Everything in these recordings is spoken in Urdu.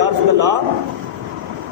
یا رسول اللہ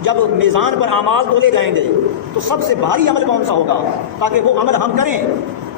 جب میزان پر اعمال تولے جائیں گے تو سب سے بھاری عمل کون سا ہوگا تاکہ وہ عمل ہم کریں؟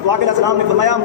تو آقا علیہ السلام نے فرمایا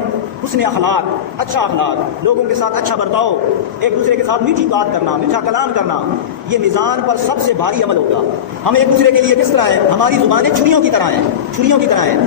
حسن اخلاق، اچھا اخلاق، لوگوں کے ساتھ اچھا برتاؤ، ایک دوسرے کے ساتھ میٹھی بات کرنا، میٹھا کلام کرنا، یہ میزان پر سب سے بھاری عمل ہوگا۔ ہم ایک دوسرے کے لیے کس طرح ہے؟ ہماری زبانیں چھریوں کی طرح ہیں، چھریوں کی طرح ہیں،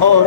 اور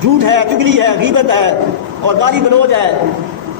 جھوٹ ہے، چگلی ہے، غیبت ہے، اور گالی گلوچ ہے،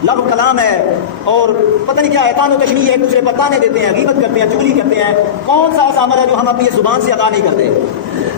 لغو کلام ہے، اور پتہ نہیں کیا ہے، تان و تشنیع ہے، ایک دوسرے پر تانے دیتے ہیں، غیبت کرتے ہیں، چگلی کرتے ہیں۔ کون سا ایسا عمل ہے جو ہم اپنی زبان سے ادا نہیں کرتے؟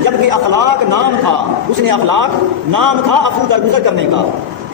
جبکہ اخلاق نام تھا، اس نے اخلاق نام تھا عفو درگزر کرنے کا،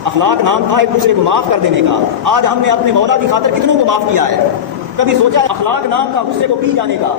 اخلاق نام تھا ایک دوسرے کو معاف کر دینے کا۔ آج ہم نے اپنے مولا کی خاطر کتنوں کو معاف کیا ہے؟ کبھی سوچا ہے اخلاق نام تھا غصے کو پی جانے کا؟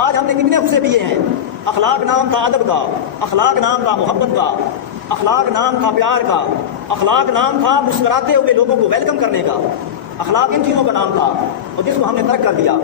آج ہم نے کتنے غصے پیے ہیں؟ اخلاق نام تھا ادب کا، اخلاق نام تھا محبت کا، اخلاق نام تھا پیار کا، اخلاق نام تھا مسکراتے ہوئے لوگوں کو ویلکم کرنے کا، اخلاق ان چیزوں کا نام تھا، اور جس کو ہم نے ترک کر دیا۔